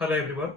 Hello everyone.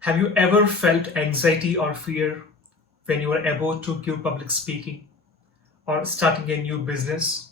Have you ever felt anxiety or fear when you are about to give public speaking or starting a new business,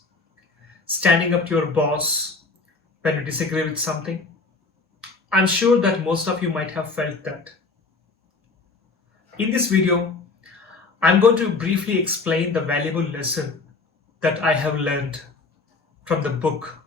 standing up to your boss when you disagree with something? I'm sure that most of you might have felt that. In this video, I'm going to briefly explain the valuable lesson that I have learned from the book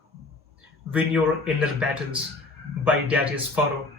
Win Your Inner Battles by Darius Forough.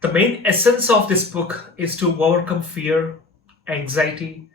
The main essence of this book is to overcome fear, anxiety,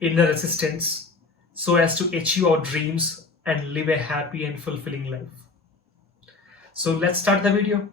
inner resistance so as to achieve our dreams and live a happy and fulfilling life. So let's start the video.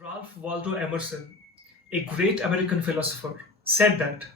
Ralph Waldo Emerson, a great American philosopher, said that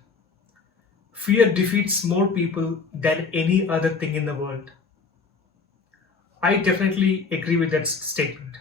fear defeats more people than any other thing in the world. I definitely agree with that statement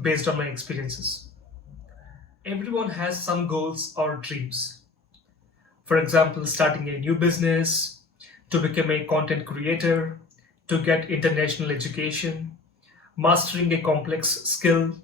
based on my experiences. Everyone has some goals or dreams. For example, starting a new business, to become a content creator, to get international education, mastering a complex skill,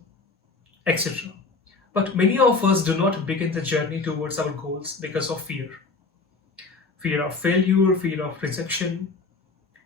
etc. But many of us do not begin the journey towards our goals because of fear. Fear of failure, fear of rejection,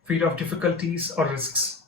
fear of difficulties or risks.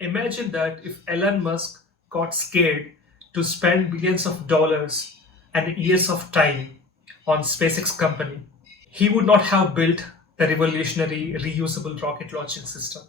Imagine that if Elon Musk got scared to spend billions of dollars and years of time on SpaceX company, he would not have built the revolutionary reusable rocket launching system.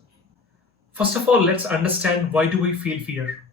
First of all, let's understand why do we feel fear.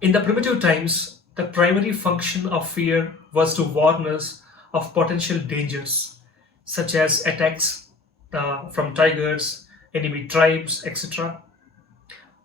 In the primitive times, the primary function of fear was to warn us of potential dangers, such as attacks from tigers, enemy tribes, etc.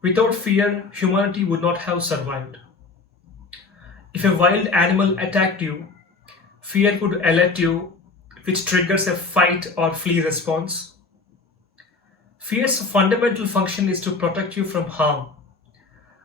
Without fear, humanity would not have survived. If a wild animal attacked you, fear would alert you, which triggers a fight or flee response. Fear's fundamental function is to protect you from harm.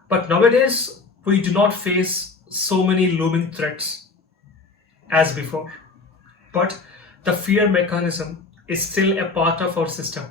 But nowadays, we do not face so many looming threats as before. But the fear mechanism is still a part of our system.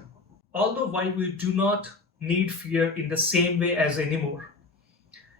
Although while we do not need fear in the same way as anymore,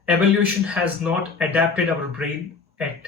evolution has not adapted our brain yet.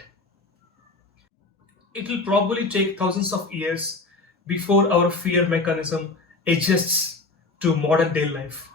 It will probably take thousands of years before our fear mechanism adjusts to modern day life.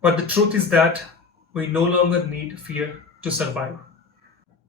But the truth is that we no longer need fear to survive.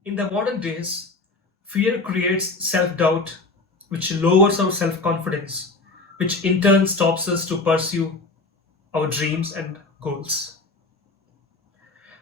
In the modern days, fear creates self doubt, which lowers our self confidence, which in turn stops us to pursue our dreams and goals.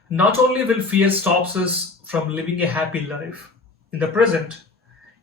Not only will fear stops us from living a happy life in the present,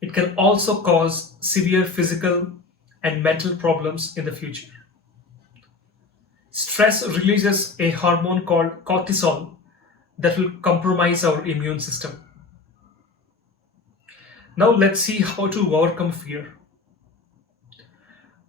it can also cause severe physical and mental problems in the future. Stress releases a hormone called cortisol that will compromise our immune system. Now let's see how to overcome fear.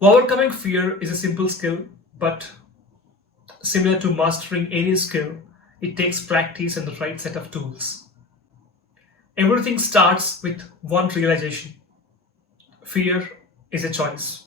Overcoming fear is a simple skill, but similar to mastering any skill, it takes practice and the right set of tools. Everything starts with one realization. Fear is a choice.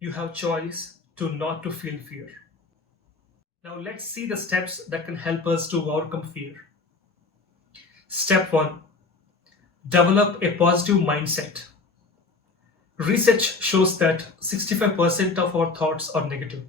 You have choice to not to feel fear. Now let's see the steps that can help us to overcome fear. Step 1. Develop a positive mindset. Research shows that 65% of our thoughts are negative.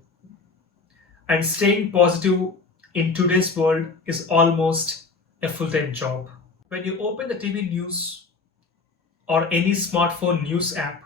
And staying positive in today's world is almost a full-time job. When you open the TV news or any smartphone news app,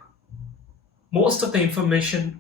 most of the information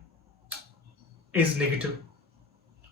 is negative.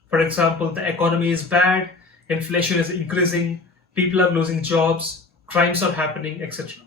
For example, the economy is bad, inflation is increasing, people are losing jobs, crimes are happening, etc.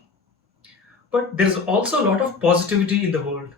But there is also a lot of positivity in the world,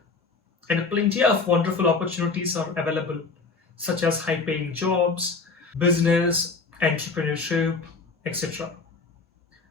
and plenty of wonderful opportunities are available, such as high paying jobs, business, entrepreneurship, etc.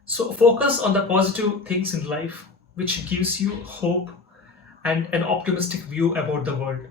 So focus on the positive things in life, which gives you hope and an optimistic view about the world.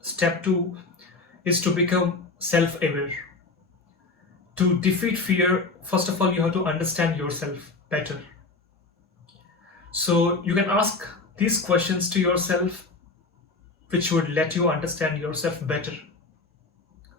Step 2 is to become self aware. To defeat fear, first of all, you have to understand yourself better. So you can ask these questions to yourself, which would let you understand yourself better.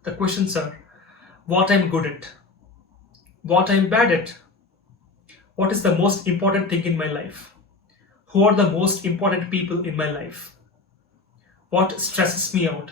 The questions are: what I'm good at, what I'm bad at, what is the most important thing in my life, who are the most important people in my life, what stresses me out,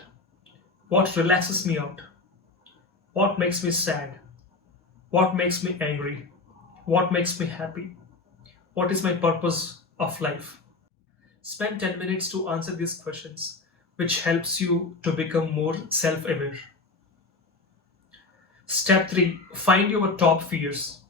what relaxes me out, what makes me sad, what makes me angry, what makes me happy, what is my purpose of life. Spend 10 minutes to answer these questions, which helps you to become more self aware. Step 3: find your top fears.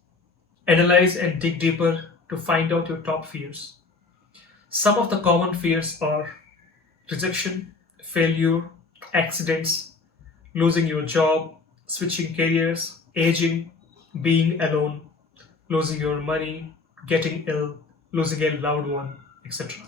Analyze and dig deeper to find out your top fears. Some of the common fears are rejection, failure, accidents, losing your job, switching careers, aging, being alone, losing your money, getting ill, losing a loved one, etc.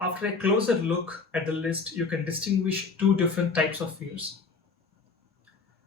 After a closer look at the list, you can distinguish two different types of fears.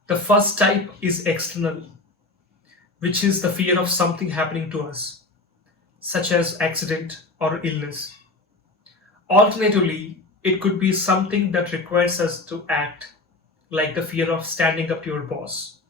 The first type is external, which is the fear of something happening to us, such as accident or illness. Alternatively, it could be something that requires us to act, like the fear of standing up to your boss.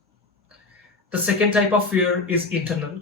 The second type of fear is internal,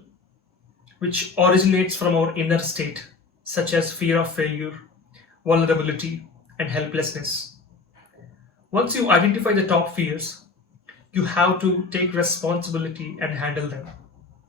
which originates from our inner state, such as fear of failure, vulnerability, and helplessness. Once you identify the top fears, you have to take responsibility and handle them.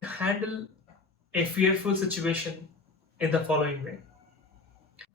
Handle a fearful situation in the following way.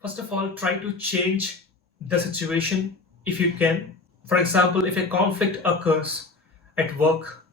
First of all, try to change the situation if you can. For example, if a conflict occurs at work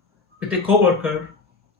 with a coworker,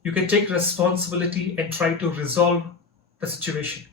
you can take responsibility and try to resolve the situation.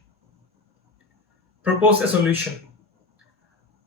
Propose a solution.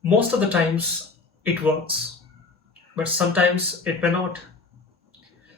Most of the times it works, but sometimes it may not.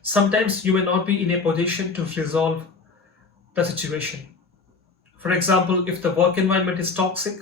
Sometimes you may not be in a position to resolve the situation. For example, if the work environment is toxic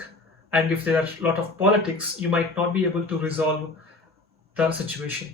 and if there are a lot of politics, you might not be able to resolve the situation.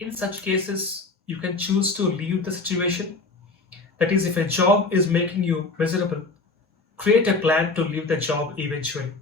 In such cases, you can choose to leave the situation. That is, if a job is making you miserable, create a plan to leave the job eventually.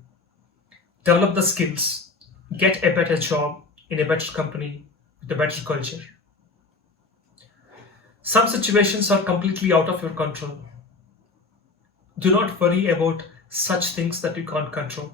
Develop the skills, get a better job in a better company with a better culture. Some situations are completely out of your control. Do not worry about such things that you can't control.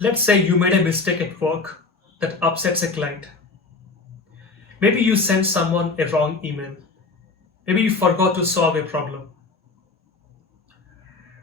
Let's say you made a mistake at work that upsets a client. Maybe you sent someone a wrong email. Maybe you forgot to solve a problem.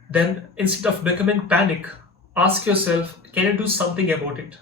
Then, instead of becoming panic, ask yourself, can you do something about it?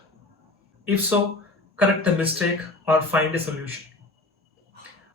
If so, correct the mistake or find a solution.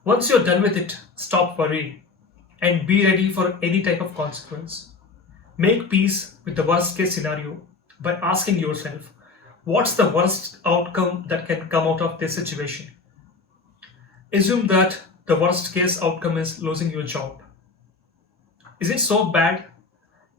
Once you're done with it, stop worrying and be ready for any type of consequence. Make peace with the worst case scenario by asking yourself, what's the worst outcome that can come out of this situation? Assume that the worst case outcome is losing your job. Is it so bad?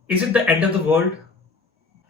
Is it the end of the world?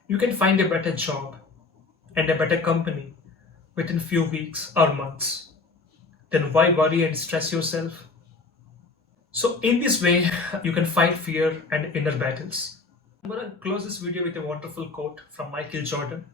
You can find a better job and a better company within few weeks or months. Then why worry and stress yourself? So in this way, you can fight fear and inner battles. I'm going to close this video with a wonderful quote from Michael Jordan.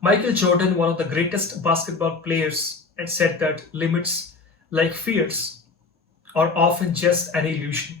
Michael Jordan, one of the greatest basketball players, had said that limits, like fears, are often just an illusion.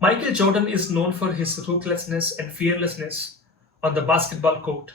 Michael Jordan is known for his ruthlessness and fearlessness on the basketball court.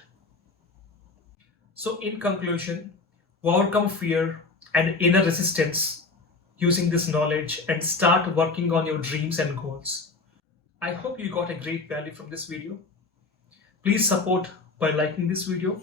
So, in conclusion, overcome fear and inner resistance using this knowledge and start working on your dreams and goals. I hope you got a great value from this video. Please support by liking this video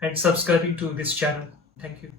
and subscribing to this channel. Thank you.